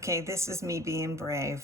Okay, this is me being brave.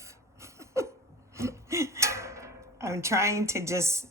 I'm trying to just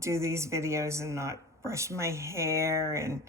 do these videos and not brush my hair and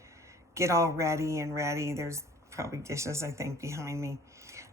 get all ready and ready. There's probably dishes, I think, behind me.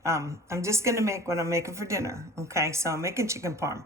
I'm just gonna make what I'm making for dinner. Okay, so I'm making chicken parm,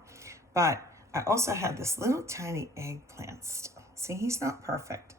but I also have this little tiny eggplant still. See, he's not perfect,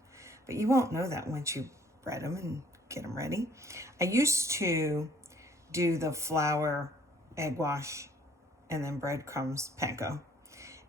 but you won't know that once you bread him and get him ready. I used to do the flour, egg wash, and then breadcrumbs, panko,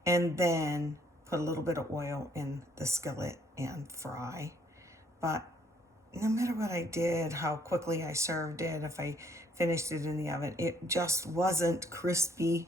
and then put a little bit of oil in the skillet and fry. But no matter what I did, how quickly I served it, if I finished it in the oven, it just wasn't crispy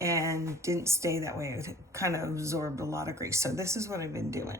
and didn't stay that way. It kind of absorbed a lot of grease. So this is what I've been doing.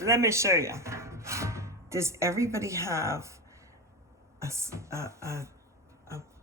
Let me show you. Does everybody have a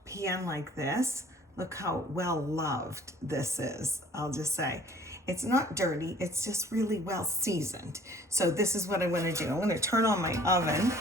pan like this? Look how well loved this is. I'll just say it's not dirty, it's just really well seasoned. So this is what I'm going to do. I'm going to turn on my oven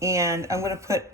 and I'm going to put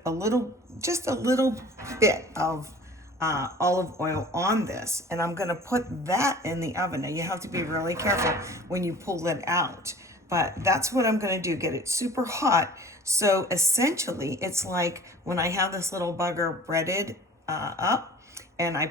just a little bit of olive oil on this, and I'm going to put that in the oven. Now you have to be really careful when you pull it out, but that's what I'm going to do, get it super hot. So essentially it's like when I have this little bugger breaded up, and I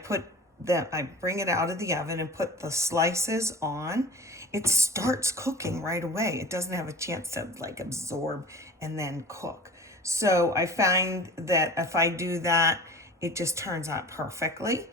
bring it out of the oven and put the slices on, it starts cooking right away. It doesn't have a chance to like absorb and then cook. So I find that if I do that, it just turns out perfectly.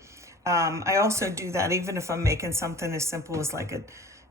I also do that even if I'm making something as simple as like a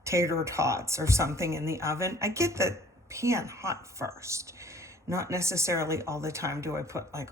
tater tots or something in the oven. I get the pan hot first. Not necessarily all the time do I put like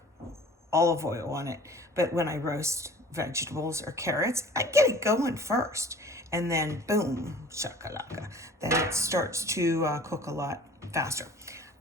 olive oil on it, but when I roast vegetables or carrots, I get it going first, and then boom, shakalaka. Then it starts to cook a lot faster.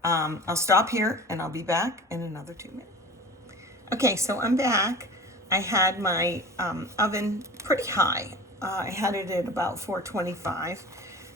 I'll stop here and I'll be back in another 2 minutes. Okay, so I'm back. I had my oven pretty high. I had it at about 425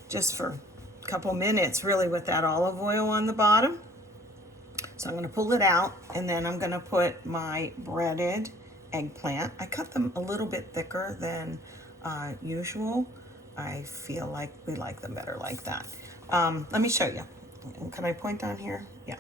just for a couple minutes, really, with that olive oil on the bottom. So I'm going to pull it out, and then I'm going to put my breaded eggplant. I cut them a little bit thicker than usual. I feel like we like them better like that. Let me show you. Can I point down here? Yeah.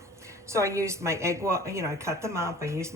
So I used my I cut them up. I used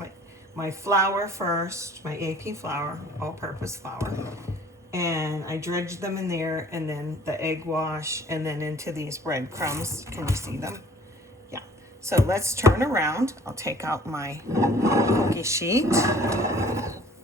my flour first, my AP flour, all-purpose flour, and I dredged them in there, and then the egg wash, and then into these breadcrumbs. Can you see them? Yeah. So let's turn around. I'll take out my cookie sheet.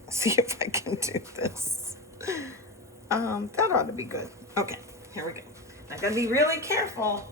See if I can do this. That ought to be good. Okay, here we go. I gotta be really careful.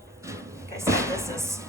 Like I said, this is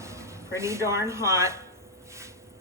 pretty darn hot.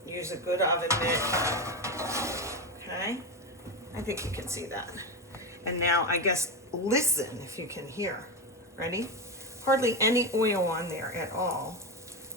Use a good oven mitt. Okay, I think you can see that. And now I guess listen if you can hear. Ready? Hardly any oil on there at all.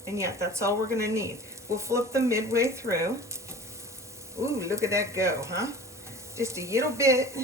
And yet that's all we're gonna need. We'll flip them midway through. Ooh, look at that go, huh? Just a little bit.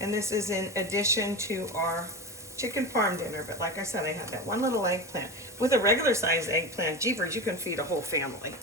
And this is in addition to our chicken parm dinner. But like I said, I had that one little eggplant. With a regular size eggplant, jeepers, you can feed a whole family.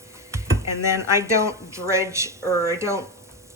And then I don't dredge or I don't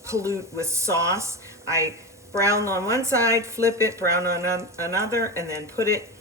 pollute with sauce. I brown on one side, flip it, brown on another, and then put it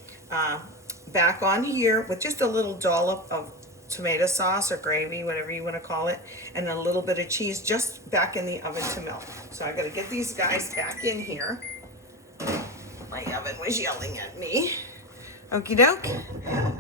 back on here with just a little dollop of tomato sauce or gravy, whatever you want to call it, and a little bit of cheese just back in the oven to melt. So I got to get these guys back in here. My oven was yelling at me. Okie doke.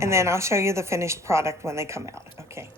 And then I'll show you the finished product when they come out. Okay.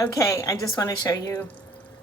Okay, I just want to show you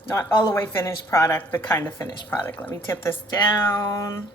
not all the way finished product, but kind of finished product. Let me tip this down.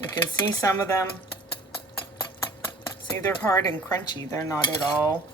You can see some of them. See, they're hard and crunchy. They're not at all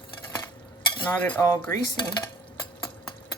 greasy.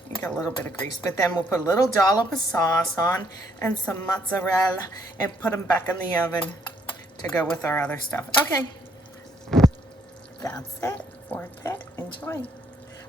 You get a little bit of grease, but then we'll put a little dollop of sauce on and some mozzarella and put them back in the oven to go with our other stuff. Okay, that's it for it. Enjoy.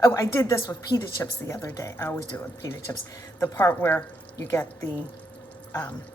Oh, I did this with pita chips the other day. I always do it with pita chips. The part where you get the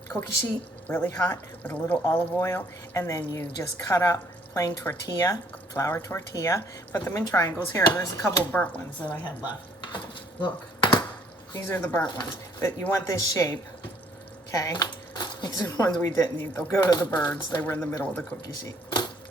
cookie sheet really hot with a little olive oil, and then you just cut up plain tortilla, flour tortilla, put them in triangles. Here, there's a couple burnt ones that I had left. Look, These are the burnt ones. But you want this shape, okay? These are the ones we didn't eat. They'll go to the birds. They were in the middle of the cookie sheet.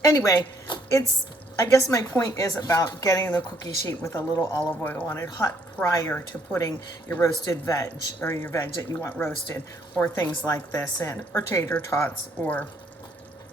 Anyway, I guess my point is about getting the cookie sheet with a little olive oil on it hot prior to putting your roasted veg or your veg that you want roasted or things like this in, or tater tots, or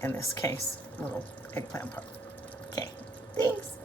in this case, little eggplant pop. Okay, thanks.